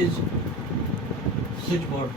is switchboard.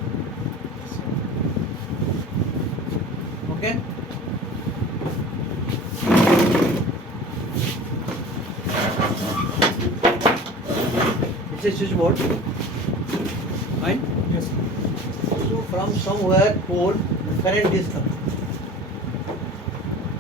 Okay. It's a switchboard. Fine. Yes. So from somewhere pole current is coming.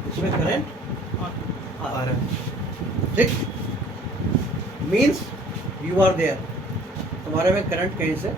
इसमें current आ रहा है. ठीक. Means you are there. तुम्हारे में current कहीं से आ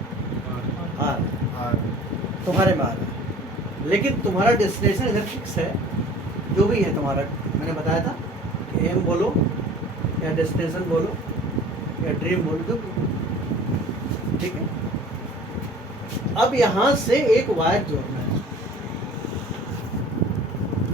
रहा है, तुम्हारे में आ रहा है, लेकिन तुम्हारा डेस्टिनेशन इधर फिक्स है. जो भी है तुम्हारा, मैंने बताया था कि एम बोलो या डेस्टिनेशन बोलो या ड्रीम बोलो, जो भी. ठीक है. अब यहाँ से एक वायर जोड़ना है.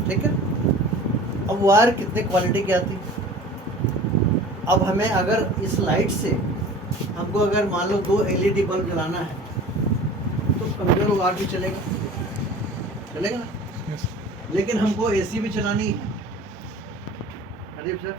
ठीक है. अब वायर कितने क्वालिटी की आती है. अब हमें अगर इस लाइट से हमको अगर मान लो 2 LED बल्ब जलाना है तो कमजोर वायर भी चलेगा ना. Yes. लेकिन हमको AC भी चलानी है अदीप सर,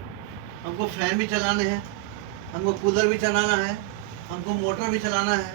हमको फैन भी चलाने हैं, हमको कूलर भी चलाना है, हमको मोटर भी चलाना है,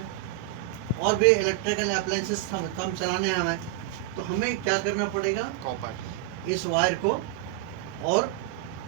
और भी इलेक्ट्रिकल अप्लायंसेस हम चलाने हैं हमें. तो हमें क्या करना पड़ेगा, कॉपर इस वायर को और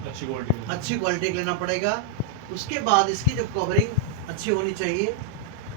अच्छी क्वालिटी अच्छी क्वालिटी का लेना पड़ेगा. उसके बाद इसकी जो कवरिंग अच्छी होनी चाहिए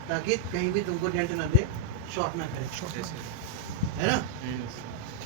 ताकि कहीं भी तुमको डेंट ना दे, शॉर्ट ना करे, है ना.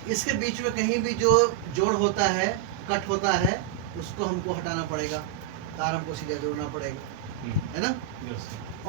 इसके बीच में कहीं भी जो जोड़ होता है, कट होता है, उसको हमको हटाना पड़ेगा. तार हमको सीधा जोड़ना पड़ेगा, है ना.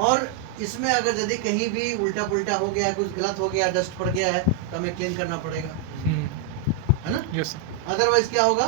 और इसमें अगर यदि कहीं भी उल्टा पुल्टा हो गया, कुछ गलत हो गया, डस्ट पड़ गया है, तो हमें क्लीन करना पड़ेगा, है ना. Yes. अदरवाइज क्या होगा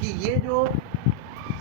कि ये जो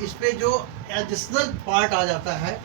इस पे जो एडिशनल पार्ट आ जाता है,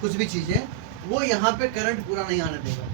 कुछ भी चीज़ें, वो यहाँ पे करंट पूरा नहीं आने देगा,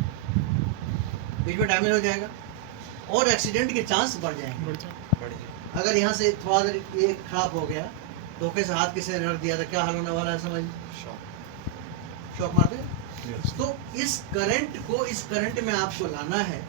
बीच में डैमेज हो जाएगा और एक्सीडेंट के चांस बढ़ जाएंगे. अगर यहाँ से थोड़ा देर ये खराब हो गया, धोखे से हाथ किसी ने रख दिया तो क्या हाल होने वाला है, समझ. शॉक मारते. तो इस करंट में आपको लाना है.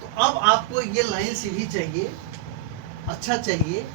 तो अब आपको ये लाइन सीधी चाहिए, अच्छा चाहिए.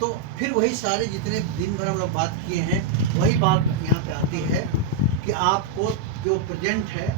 तो फिर वही सारे जितने दिन भर हम लोग बात किए हैं, वही बात यहाँ पे आती है कि आपको जो प्रेजेंट है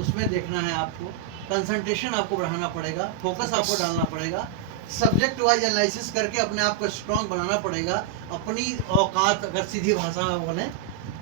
उसमें देखना है. आपको कंसंट्रेशन आपको बढ़ाना पड़ेगा, फोकस आपको डालना पड़ेगा, सब्जेक्ट वाइज एनालिसिस करके अपने आप को स्ट्रॉन्ग बनाना पड़ेगा. अपनी औकात, अगर सीधी भाषा में बोलें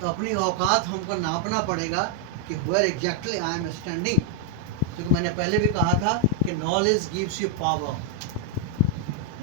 तो अपनी औकात हमको नापना पड़ेगा कि where exactly I am standing. क्योंकि मैंने पहले भी कहा था कि knowledge gives you power.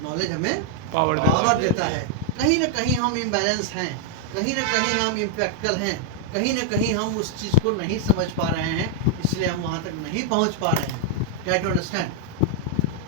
Knowledge हमें पावर देता है. कहीं ना कहीं हम इम्बैलेंस हैं, कहीं ना कहीं हम इम्प्रैक्टिकल हैं, कहीं ना कहीं हम उस चीज़ को नहीं समझ पा रहे हैं, इसलिए हम वहाँ तक नहीं पहुँच पा रहे हैं. Try to understand.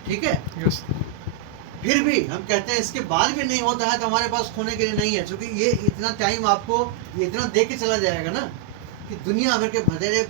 ठीक है. Yes. फिर भी हम कहते हैं इसके बाद भी नहीं होता है तो हमारे पास खोने के लिए नहीं है. क्योंकि ये इतना टाइम आपको ये इतना दे के चला जाएगा ना कि दुनिया भर के बधेरे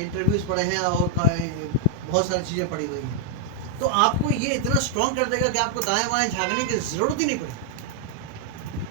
इंटरव्यूज पड़े हैं और बहुत सारी चीज़ें पड़ी हुई हैं. तो आपको ये इतना स्ट्रॉन्ग कर देगा कि आपको दाएं बाएं झाँकने की ज़रूरत ही नहीं पड़ेगी.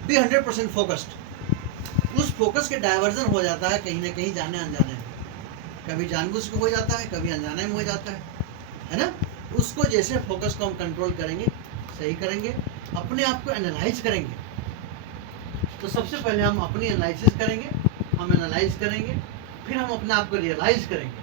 Be 100% focused. उस फोकस के डाइवर्जन हो जाता है कहीं ना कहीं जाने अनजाने में. कभी जानबूझ के हो जाता है, कभी अनजाने में हो जाता है ना. उसको जैसे फोकस को हम कंट्रोल करेंगे, सही करेंगे, अपने आप को एनालाइज करेंगे. तो सबसे पहले हम अपनी एनालिसिस करेंगे, हम एनालाइज करेंगे, फिर हम अपने आप को रियलाइज करेंगे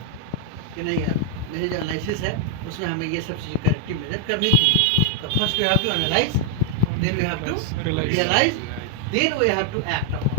कि नहीं यार, मेरी जो एनालिसिस है उसमें हमें ये सब चीज़ें करेक्टिव मेजर करनी थी. तो first we have to analyse, then we have to realise, then we have to act upon.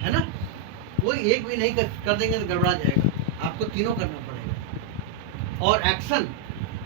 है ना. कोई एक भी नहीं कर देंगे तो गड़बड़ा जाएगा. आपको तीनों करना पड़ेगा. और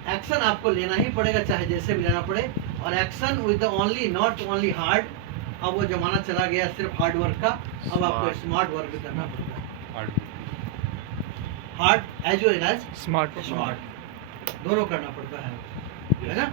एक्शन आपको लेना ही पड़ेगा, चाहे जैसे भी लेना पड़े. और action with only, not only hard. अब वो जमाना चला गया सिर्फ हार्ड वर्क का. अब आपको स्मार्ट वर्क भी करना पड़ेगा. Hard as well as Smart. दोनों करना पड़ता है ना.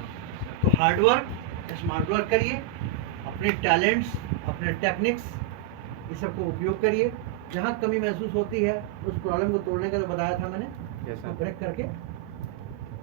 तो हार्ड वर्क, स्मार्ट वर्क करिए. अपने टैलेंट्स, अपने टेक्निक्स, ये सबको उपयोग करिए. जहाँ कमी महसूस होती है उस प्रॉब्लम को तोड़ने का जो बताया था मैंने, उसको ब्रेक करके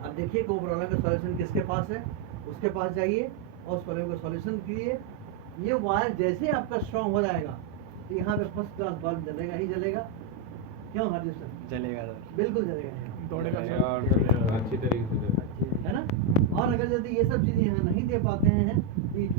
अब देखिए कि वो प्रॉब्लम का सॉल्यूशन किसके पास है, उसके पास जाइए और उस प्रॉब्लम का सॉल्यूशन कीजिए. ये वायर जैसे आपका स्ट्रॉन्ग हो जाएगा तो यहाँ पे फर्स्ट क्लास बल्ब जलेगा ही जलेगा. क्यों हरजीत सर? चलेगा सर. बिल्कुल जलेगा. दौड़ेगा सर. अच्छी तरीके से है ना. और अगर यदि ये सब चीज़ें यहाँ नहीं दे पाते हैं तो इट